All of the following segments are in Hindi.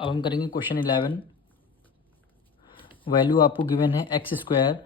अब हम करेंगे क्वेश्चन 11। वैल्यू आपको गिवन है x square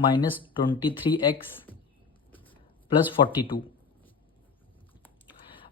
minus 23x plus 42।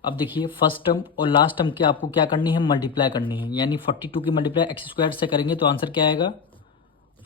अब देखिए फर्स्ट टर्म और लास्ट टर्म की आपको क्या करनी है, मल्टीप्लाई करनी है। यानी 42 की मल्टीप्लाई एक्स स्क्वायर से करेंगे तो आंसर क्या आएगा,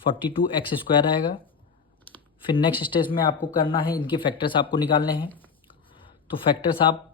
42x स्क्वायर आएगा। फिर नेक्स्ट स्टेज में आपको करना है, इनके फैक्टर्स आपको निकालने हैं। तो फैक्टर्स आप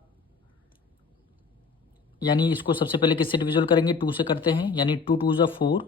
यानी इसको सबसे पहले किससे डिविजल करेंगे, 2 से करते हैं। यानी 2 2 ज़ा 4,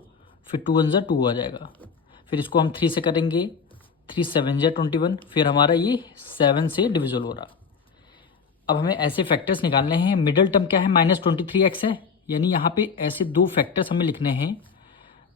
फिर 2 1 ज़ा 2 आ जाएगा। फिर इसको हम 3 से करेंगे, 3 7 ज़ा 21। फिर हमारा ये 7 से डिविजल हो रहा। अब हमें ऐसे फैक्टर्स निकालने हैं। मिडल टर्म क्या है, -23x है। यानी यहाँ पे ऐसे दो फैक्टर्स हमें लिखने हैं।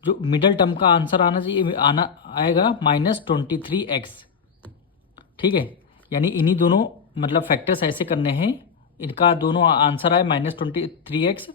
जो मिडल टर्म का आंसर आना चाहिए, आएगा -23x। ठीक है, यानी इन्हीं दोनों मतलब फैक्टर्स ऐसे करने हैं, इनका दोनों आंसर आए -23x।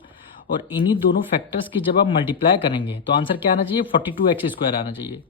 और इन्हीं दोनों फैक्टर्स की जब आप मल्टीप्लाई करेंगे तो आंसर क्या आना चाहिए, 42x स्क्वायर आना चाहिए।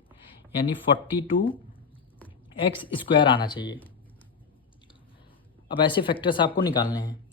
यानी 42x स्क्वायर आना चाहिए। अब ऐसे फैक्टर्स आपको निकालने हैं।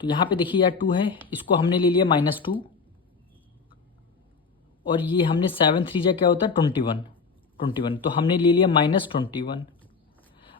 तो यहाँ पे देखिए यार 2 है, इसको हमने ले लिया -2। और ये हमने 7 3 जा क्या होता है 21, तो हमने ले लिया -21।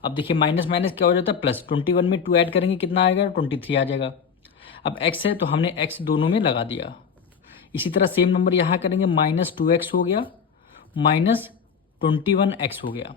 अब देखिए माइनस माइनस क्या हो जाता है प्लस, 21 में 2 ऐड करेंगे कितना आएगा, 23 आ जाएगा। अब x है तो हमने x दोनों में लगा दिया। इसी तरह सेम नंबर यहाँ करेंगे, -2x हो गया, -21x हो गया।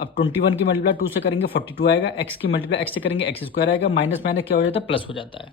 अब 21 की मल्टीप्लाई 2 से करेंगे 42 आएगा, x की मल्टीप्लाई x से करेंगे x स्क्वायर आएगा, माइनस माइनस क्या हो जाता है प्लस हो जाता है।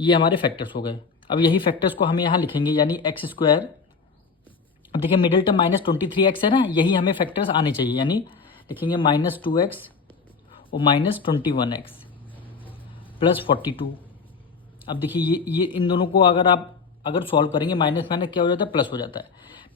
ये हमारे फैक्टर्स हो गए। अब यही फैक्टर्स को हमें यहाँ लिखेंगे, यानी एक्स स्क्वायर। अब देखिए मिडिल टर्म -23x है ना, यही हमें फैक्टर्स आने चाहिए। यानी लिखेंगे -2x और -21x प्लस 42। अब देखिए ये इन दोनों को अगर सॉल्व करेंगे, माइनस माइनस क्या हो जाता है प्लस हो जाता है।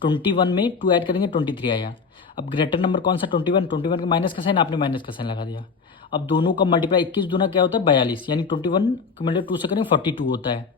21 में 2 ऐड करेंगे 23 आया। अब ग्रेटर नंबर कौन सा, 21 के माइनस का साइन, आपने माइनस का साइन लगा दिया। अब दोनों का मल्टीप्लाई 21 दूना क्या होता है 42, यानी 21 की मल्टीप्लाई 2 से करेंगे 42 होता है।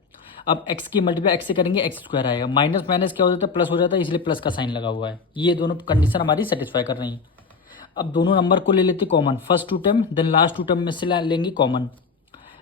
अब x की मल्टीप्लाई x से करेंगे x स्क्वायर आएगा, माइनस माइनस क्या हो जाता है प्लस हो जाता है, इसलिए प्लस का साइन लगा हुआ है। ये दोनों कंडीशन हमारी सेटिस्फाई कर रही हैं। अब दोनों नंबर को ले लेते common, first 2 term then last 2 term में से लेंगे कॉमन।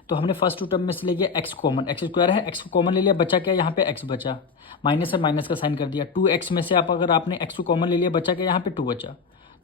तो हमने फर्स्ट 2 टर्म में से ले लिया x कॉमन, x स्क्वायर है, x को कॉमन ले लिया, बचा क्या यहाँ पे x बचा, माइनस है माइनस का साइन कर दिया। 2x में से अगर आपने x को कॉमन ले लिया, बचा क्या यहाँ पे 2 बचा,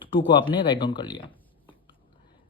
तो 2 को आपने राइट डाउन कर लिया।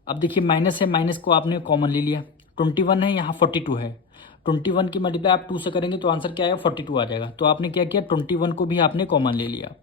अब देखिए माइनस है, माइनस को आपने कॉमन ले लिया, 21 है यहाँ 42 है, 21 की मल्टीप्लाई आप 2 से करेंगे तो आंसर क्या आएगा 42 आ जाएगा। तो आपने क्या किया, 21 को भी आपने कॉमन ले लिया।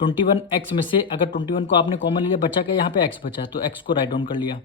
21x में से अगर 21 को आपने कॉमन ले लिया, बचा क्या यहाँ पे x बचा, तो x को राइट डाउन कर लिया।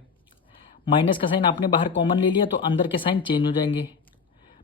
माइनस का साइन आपने बाहर कॉमन ले लिया, तो अंदर के साइन चेंज हो जाएंगे।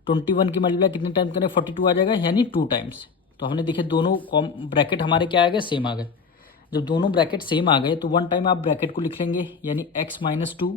21 की मल्टीप्लाई कितने टाइम करें, 42 आ जाएगा, यानी 2 टाइम्स। तो हमने देखिए दोनों ब्रैकेट हमारे क्या आ गए, सेम आ गए। जब दोनों ब्रैकेट सेम आ गए तो 1 टाइम आप ब्रैकेट को लिख लेंगे, यानी x -2।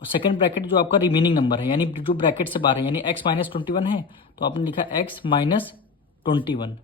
और सेकंड ब्रैकेट जो आपका रिमेनिंग नंबर है, यानी जो ब्रैकेट से बाहर है, यानी x -21 है, तो आपने लिखा x -21।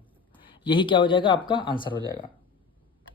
यही क्या हो जाएगा, आपका आंसर हो जाएगा।